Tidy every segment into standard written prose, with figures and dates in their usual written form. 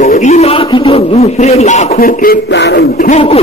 गौरीनाथ जो दूसरे लाखों के प्रारब्धों को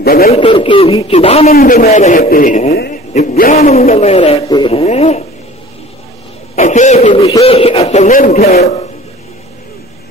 बदल करके भी चिदानंद में रहते हैं, दिव्यानंद में रहते हैं, अशेष विशेष असमृद्ध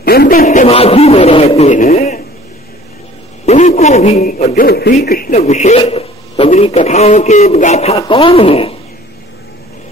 अंतर समाधि में रहते हैं, उनको भी, और जो श्री कृष्ण विषय सभी कथाओं के गाथा कौन है?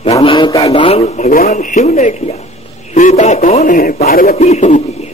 रामायण का गान भगवान शिव ने किया। सीता कौन है? पार्वती सुनती है।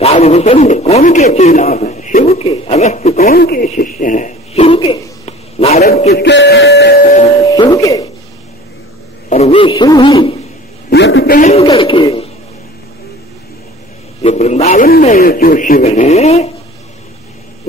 कालभूषण कौन के चेला हैं? शिव के। अगस्त्य कौन के शिष्य हैं? शिव के। नारद किसके? शिव के। और वे शिव ही यज्ञ पहन करके ये वृंदावन में जो शिव हैं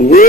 वे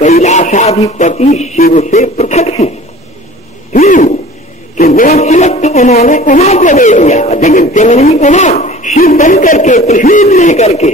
कैलाशाधिपति शिव से पृथक हैं। क्यों? कि वो सिलक्त उन्होंने उमा को दे दिया। जगत जननी उमा शिव बन करके त्रिशूल लेकर के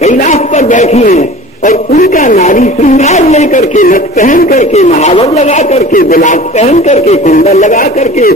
कैलाश पर बैठी हैं और उनका नारी श्रृंगार लेकर के नथ पहन करके, महावर लगा करके, बिलास पहन करके, कुंडल लगा करके,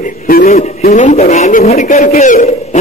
सीमन पर आगे भर करके,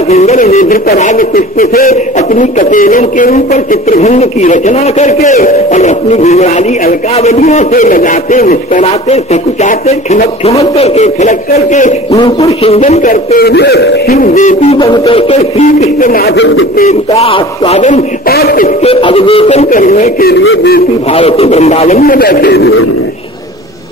सुंदर नेत्र पर आगे पुष्प से अपनी कपेलों के ऊपर चित्रभंग की रचना करके और अपनी घुंघराली अलकावलियों से लगाते, मुस्कराते, सकुचाते, ठमक ठमक करके, खिलक करके, नूपुर सिंजन करते हुए शिव देवी बन करके श्री कृष्ण नाथ प्रेम का आस्वादन और इसके अवलोकन करने के लिए देवी भारत वृंदावन में बैठे हुए हैं।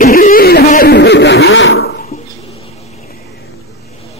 इसलिए यहाँ से कहा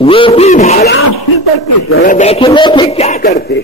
गोपी भालाश्र पर कृष्ण बैठे हुए थे, क्या करते?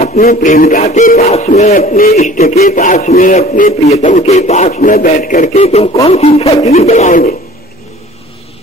अपने प्रेमिका के पास में, अपने इष्ट के पास में, अपने प्रियतम के पास में बैठ करके तुम कौन सी फैक्ट्री चलाओगे?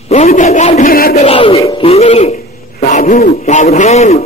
कौन सा कारखाना चलाओगे? केवल साधु सावधान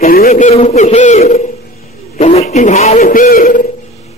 करने के रूप से, समष्टि भाव से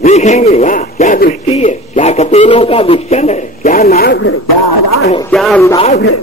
देखेंगे। वाह क्या दृष्टि है, क्या कपेलों का विचलन है, क्या नाक है, क्या अदा है, क्या अंदाज है।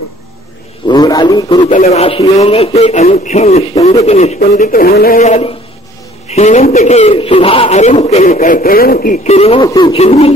घुंघराली कुंतल राशियों में से अनुक्षण निस्पंदित होने वाली सीमंत के सुधा अरुण करण की किरणों से झिल्ली,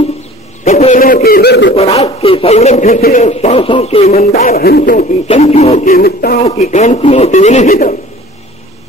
कपेलों के वृद्ध पराग के सौरभ्य से और सांसों के मंदार हंसों की चंकियों के मुक्ताओं की कांतियों से विलसित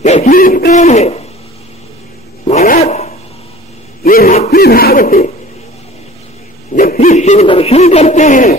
कैसी काम है महाराज। ये मातृभाव से जब श्री शिव दर्शन करते हैं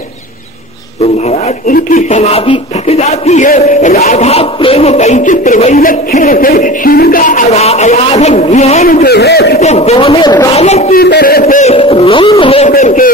तो महाराज उनकी समाधि थक जाती है। राधा प्रेम वैचित्र वैलक्षण से शिव का अगाध ज्ञान जो है तो दोनों बालक की तरह से मौन होकर के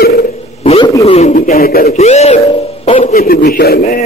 मोती कह करके और इस विषय में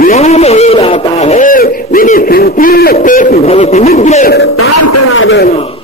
ज्ञान हो जाता है। मेरे संपूर्ण पेट भव समुद्र पार करा देना।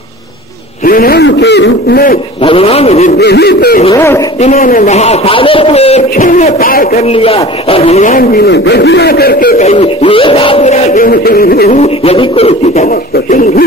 हनुमान के रूप में भगवान रुद्र ही तो हो, इन्होंने महासागर को एक क्षण में पार कर लिया और हनुमान जी ने घोषणा करके कही ये बाबरा सिंधु हूँ यदि कोई समस्त सिंधु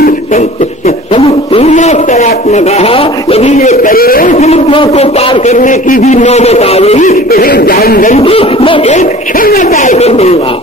समुद्रात्मा कहा यदि ये करोड़ों समुद्रों को पार करने की भी नौबत आ गई तो ये जान जंतु मैं एक क्षण में पार कर दूंगा।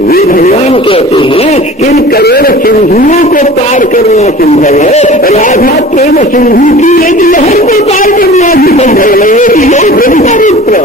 वे भगवान कहते हैं इन करोड़ सिंधुओं को पार करना संभव है, राधा प्रेम सिंधु की एक लहर को पार करना भी संभव है कि यह चरित्र।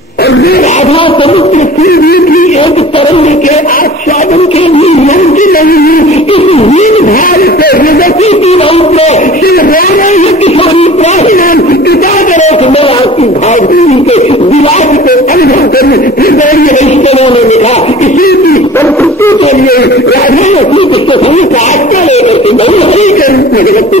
और वे राधा समुद्र सिंधु की एक तरंग के आस्वादन के लिए योग्य नहीं है। इस हीन भाव से विगति की रौद्र श्री राम किशोरी प्राहिणाम कृपा करो कि मैं आपकी भावनी के विलास को अनुभव करूं। हृदय वैष्णवों ने लिखा इसी की संतृप्ति के लिए राधा ने श्री कृष्ण स्वामी का आज्ञा लेकर के बहु हरि के रूप में जगत को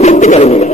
व्यक्त करेंगे।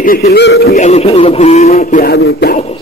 इस श्लोक की अनुसंग भूमिमा की आगे क्या हो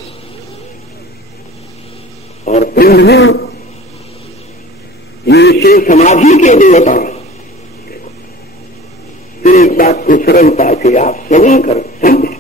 और ब्रह्मा ये समाधि के देवता। फिर एक बात को सरलता से आप श्रवण कर समझे।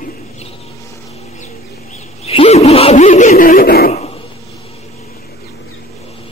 श्री समाधि के देवता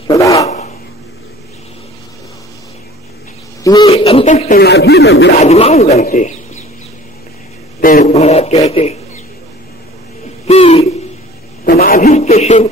सदा ये अंतर समाधि में विराजमान रहते हैं। तो महाराज कहते कि समाधिस्थ शिव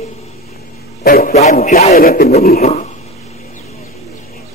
और स्वाध्याय रत ब्रह्मा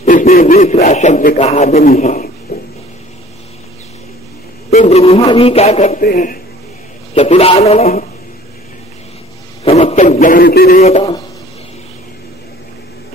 इस इसने दूसरा शब्द कहा ब्रह्मा। तो ब्रह्मा भी क्या करते हैं? चतुरानन, समस्त ज्ञान के देवता,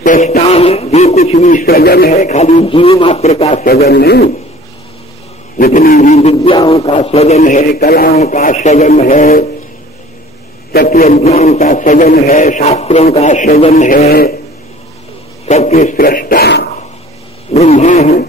सृष्टा है। जो कुछ भी सृजन है खाली जीव मात्र का सृजन नहीं, जितनी भी विद्याओं का सृजन है, कलाओं का सृजन है, तत्व ज्ञान का सृजन है, शास्त्रों का सृजन है, सबके सृष्टा ब्रह्मा है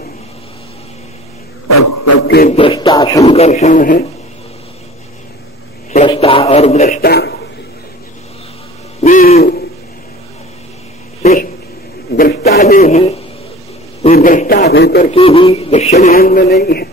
और सबके दृष्टा संकर्षण है। सृष्टा और दृष्टा ये दृष्टा जो है वो दृष्टा होकर के भी दृश्यमान में नहीं है।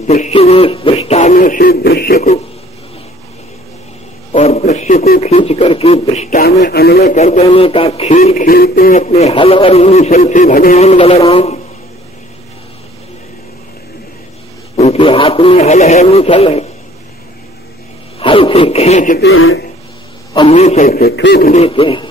दृश्य में, दृष्टा में से दृश्य को और दृश्य को खींच करके दृष्टा में अन्वय कर देने का खेल खेलते हैं अपने हल और मूसल से भगवान बलराम। उनके हाथ में हल है, मूसल है, हल से खींचते हैं और मूसल से ठोक देते हैं।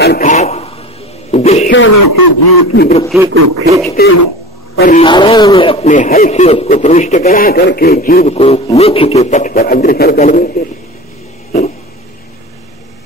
अर्थात दृश्यों में से जीव की वृत्ति को खींचते हैं और नारायण में अपने हल से उसको प्रविष्ट करा करके जीव को मोक्ष के पथ पर अग्रसर कर देते हैं।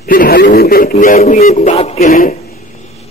फिर हल मूसल की और भी एक बात कहें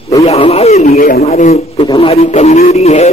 तो यह हमारे लिए हमारी कमजोरी है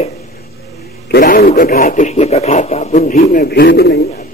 कि राम कथा कृष्ण कथा का बुद्धि में भेद नहीं आता।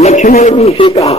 लक्ष्मण जी से कहा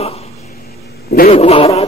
जनक महाराज,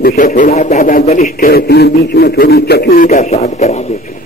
जिसे थोड़ा ज्यादा वरिष्ठ है इसलिए बीच में थोड़ी चटनी का स्वाद करा देते हैं।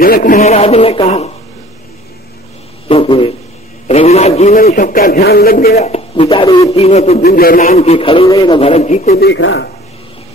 जनक महाराज ने कहा क्योंकि रघुनाथ जी में सबका ध्यान लग गया। बेचारे ये तीनों तो दूल्हे नाम के खड़े हुए, न भरत जी को देखा,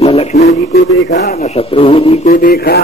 न लक्ष्मण जी को देखा, न शत्रुघ्न जी को देखा।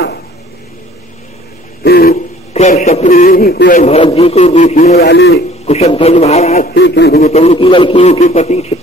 खैर शत्रुघ्न जी को और भरत जी को देखने वाले कुशध्वज महाराज थे, क्योंकि वो तो उनकी लड़कियों के पति थे।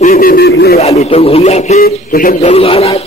उनको देखने वाले तो भैया थे कुशध्वज महाराज।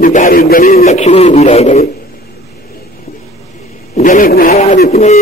बेचारे गरीब लक्ष्मण भी रह गए। जनक महाराज इतने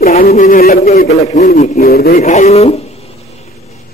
प्राण में लग गए कि लक्ष्मण जी की ओर देखा ही नहीं।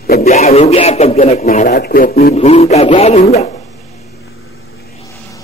जब ब्याह हो गया तब जनक महाराज को अपनी भूल का ज्ञान हुआ।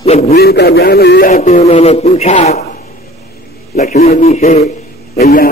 जब भूल का ज्ञान हुआ तो उन्होंने पूछा लक्ष्मण जी से, भैया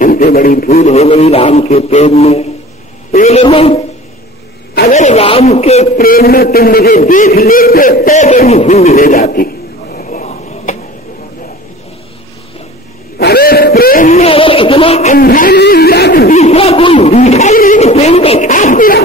हमसे बड़ी भूल हो गई राम के प्रेम में। तो अगर राम के प्रेम में तुम मुझे देख लेते तो बड़ी भूल हो जाती। अरे प्रेम में अगर इतना अंधा नहीं हुआ तो दूसरा कोई दिखा ही नहीं तो प्रेम का छाप दिया।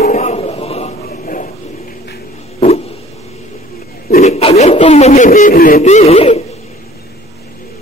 अगर तुम मुझे देख लेते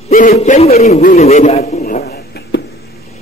तो निश्चय बड़ी भूल हो जाती है।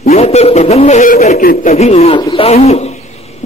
मैं तो प्रसन्न होकर के तभी नाचता हूं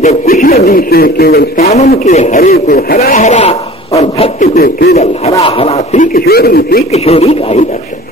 जब कृष्ण जी से केवल सावन के हरे को हरा हरा और भक्त को केवल हरा हरा श्री किशोरी का ही दर्शन।